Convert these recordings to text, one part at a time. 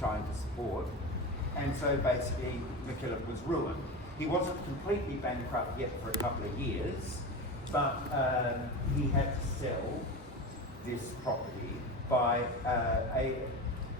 trying to support. And so basically MacKillop was ruined. He wasn't completely bankrupt yet for a couple of years, but he had to sell this property by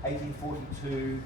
1842,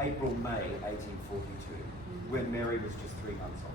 April, May 1842, when Mary was just 3 months old.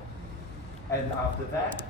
And after that,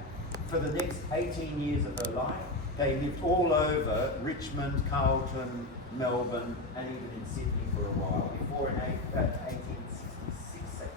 for the next 18 years of her life, they lived all over Richmond, Carlton, Melbourne, and even in Sydney for a while. Before in 1866,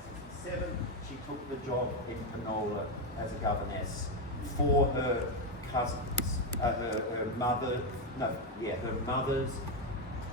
67, she took the job in Penola as a governess for her cousins, her mother's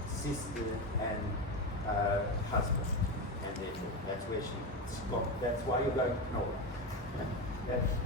sister and husband, and their daughter. That's where she got. That's why you're going to Penola.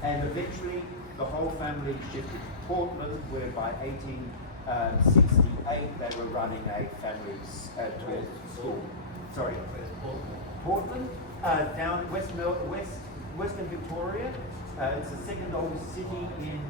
And eventually, the whole family shifted to Portland, where by 1868 they were running a family school. Sorry? Portland? Down Western Victoria. It's the second oldest city in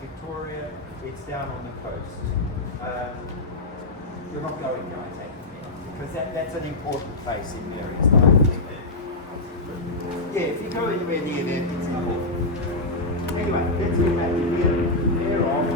Victoria. It's down on the coast. You're not going there, I take it, because that's an important place in Mary's life. Yeah, if you go anywhere near there, it's important. Anyway, let's get back to here. Thereof,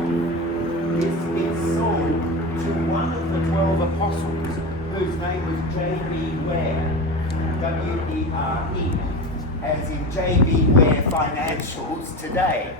this is sold to one of the 12 apostles, whose name was J.B. Ware, W-E-R-E, as in J.B. Ware Financials today.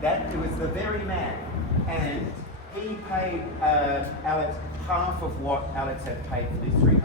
That was the very man. And he paid Alex half of what Alex had paid for this £350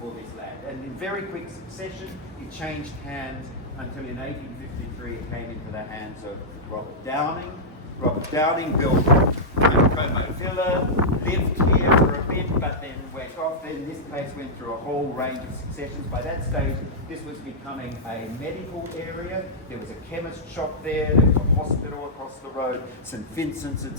for this land. And in very quick succession, it changed hands until in 1853 it came into the hands of Robert Downing. Robert Downing built Como Villa, lived here for a bit, but then went off. Then this place went through a whole range of successions. By that stage, this was becoming a medical area. There was a chemist shop there. There was a hospital across the road. St. Vincent's had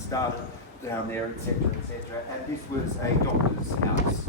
started down there, etc., etc. And this was a doctor's house.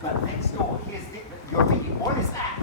But next door, you're thinking, what is that?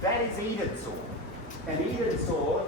That is Edensaw. And Edensaw,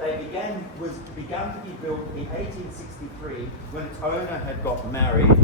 was begun to be built in 1863 when its owner had got married.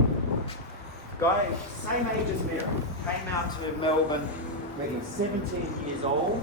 Guy, same age as Mary, came out to Melbourne when he was 17 years old,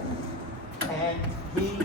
and he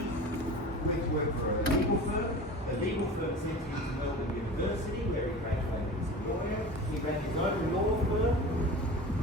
went to work for a legal firm. The legal firm sent him to Melbourne University, where he graduated as a lawyer. He ran his own law firm,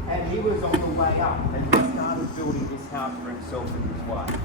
and he was on the way up, and he started building this house for himself and his wife.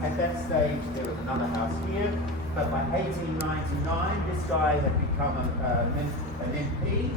At that stage, there was another house here, but by 1899, this guy had become an MP,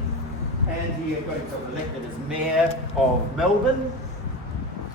and he had got himself elected as mayor of Melbourne,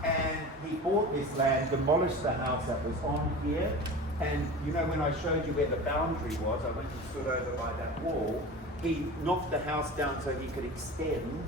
and he bought this land, demolished the house that was on here, and you know when I showed you where the boundary was, I went and stood over by that wall, he knocked the house down so he could extend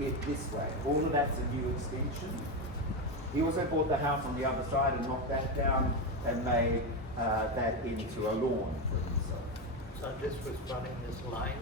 it this way. All of that's a new extension. He also bought the house on the other side and knocked that down and made that into a lawn for himself. So this was running this line?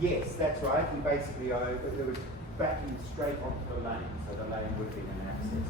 Yes, that's right. He basically, it was backing straight onto the lane, so the lane would be an access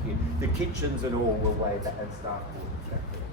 to here. The kitchens and all were way back and staff quarters back there.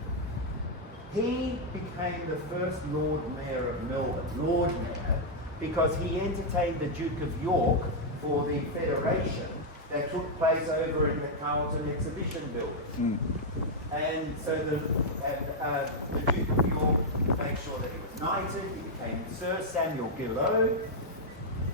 He became the first Lord Mayor of Melbourne, Lord Mayor, because he entertained the Duke of York for the Federation that took place over in the Carlton Exhibition Building. And so the Duke of York made sure that he was knighted, he became Sir Samuel Gillot,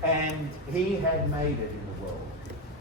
and he had made it in the world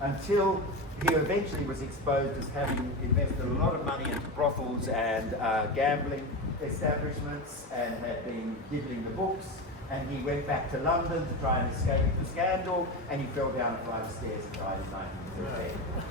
until he eventually was exposed as having invested a lot of money into brothels and gambling establishments and had been diddling the books. And he went back to London to try and escape the scandal, and he fell down a flight of stairs and died in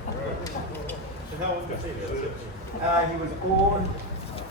1913. So how old was he?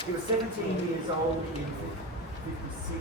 He was 17 years old in 56.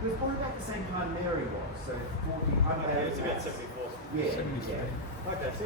He was born about the same time Mary was, so 40. He was about 74. Yeah. Okay, so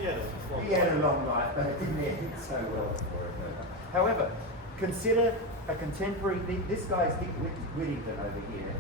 he had a long life, but it didn't end so well for him. However, consider a contemporary thing. This guy's Dick Whittington over here.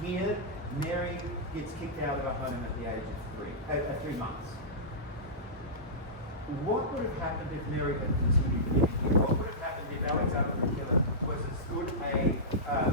Here, Mary gets kicked out of her home at the age of 3 months. What would have happened if Mary had continued living here? What would have happened if Alexander and Flora was as good a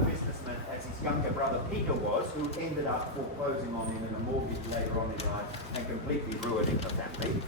businessman as his younger brother Peter was, who ended up foreclosing on him in a mortgage later on in life and completely ruining the family.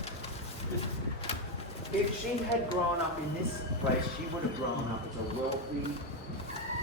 If she had grown up in this place, she would have grown up as a wealthy,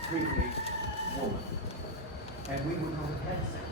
privileged woman. And we would not have had that.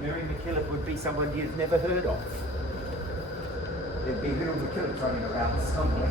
Mary MacKillop would be someone you've never heard of. There'd be little MacKillops running around somewhere.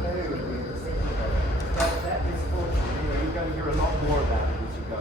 But that is fortunate. You're going to hear a lot more about it as you go.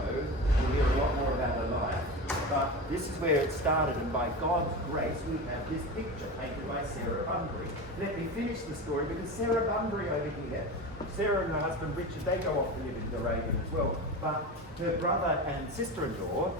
You'll hear a lot more about her life. But this is where it started, and by God's grace, we have this picture painted by Sarah Bunbury. Let me finish the story, because Sarah Bunbury over here, Sarah and her husband Richard, they go off to live in Durango as well. But her brother and sister-in-law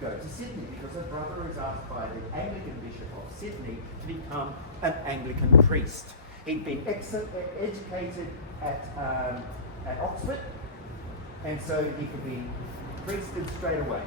go to Sydney, because her brother is asked by the Anglican Bishop of Sydney to become an Anglican priest. He'd been educated at Oxford, and so he could be priested straight away.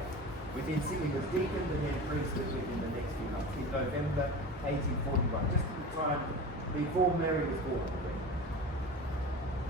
Within Sydney was deaconed and then priested within the next few months, in November 1841, just at the time before Mary was born.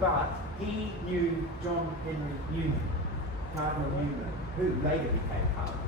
But he knew John Henry Newman, Cardinal Newman, who later became Cardinal,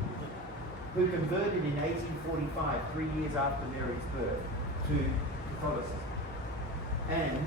who converted in 1845, 3 years after Mary's birth, to Catholicism. And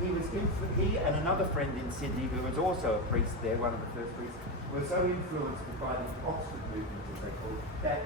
he and another friend in Sydney, who was also a priest there, one of the first priests, were so influenced by the Oxford movement, as they call it, that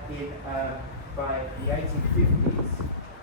by the 1850s,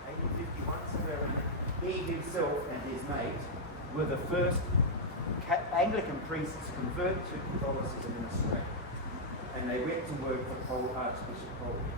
1851, somewhere around there, he himself and his mate were the first Anglican priests to convert to Catholicism in Australia. And they went to work for Archbishop Colby.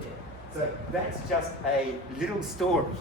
Yeah. So that's just a little story.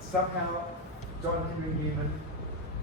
Somehow, John Henry Newman,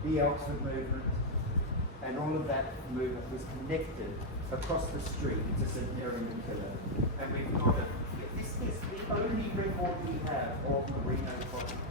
the Oxford movement, and all of that movement was connected across the street to St Mary MacKillop. And we've got it. This is the only record we have of Merino Cottage.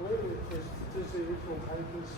Where is the original papers?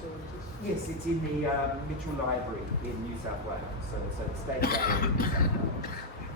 Yes, it's in the Mitchell Library in New South Wales, so the State Gallery in New South Wales.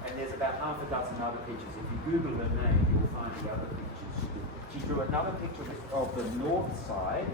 And there's about half a dozen other pictures. If you Google her name, you'll find the other pictures. She drew another picture of the north side,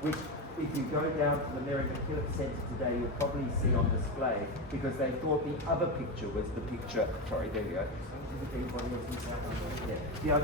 which if you go down to the Mary MacKillop Centre today, you'll probably see on display, because they thought the other picture was the picture. Sorry, there you go. Yeah.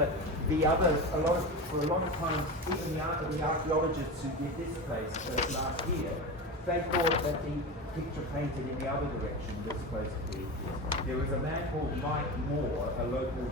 For a lot of times, even the archaeologists who did this place last year, they thought that the picture painted in the other direction was supposed to be. There was a man called Mike Moore, a local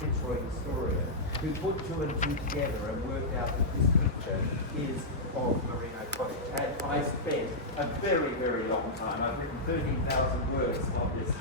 Fitzroy historian, who put two and two together and worked out that this picture is of Merino Cottage. And I spent a very, very long time. I've written 13,000 words on this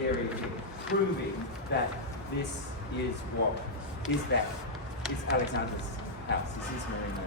area here, proving that this is Alexander's house. This is Merino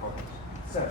Cottage. So,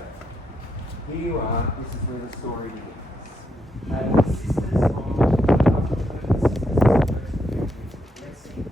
here you are. This is where the story begins. The sisters of Lexie.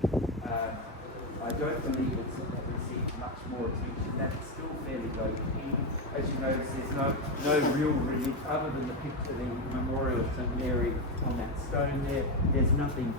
I don't believe it's received much more attention. That's still fairly low key. As you notice, there's no real relief other than the picture, the memorial of St Mary on that stone there. There's nothing,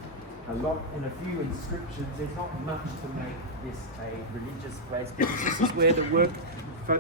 a lot, and a few inscriptions. There's not much to make this a religious place, because this is where the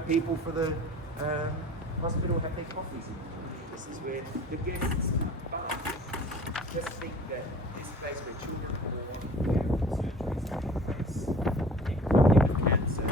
people for the hospital have their coffees in. This is where the guests come. But just think that this place where children are born, where surgeries take place, with cancer.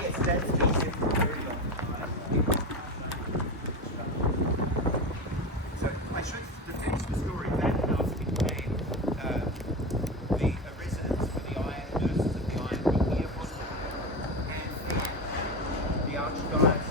Yes, that's easy for a very long time. So I should finish the story. That house became the residence for the iron nurses of the Iron Here Hospital, and the Archdiocese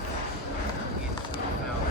in 2000.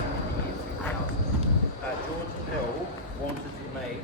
George Pell wanted to make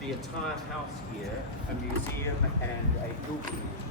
the entire house here a museum and a pilgrimage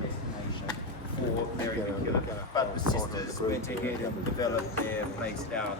destination for Mary MacKillop. But the sisters went ahead and developed their place down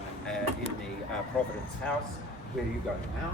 in the Providence House, where you go now.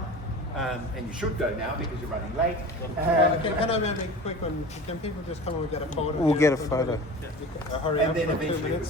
And you should go now because you're running late. Can I make a quick one? Can people just come and get a photo? We'll get a photo. Hurry up And then for 2 eventually minutes.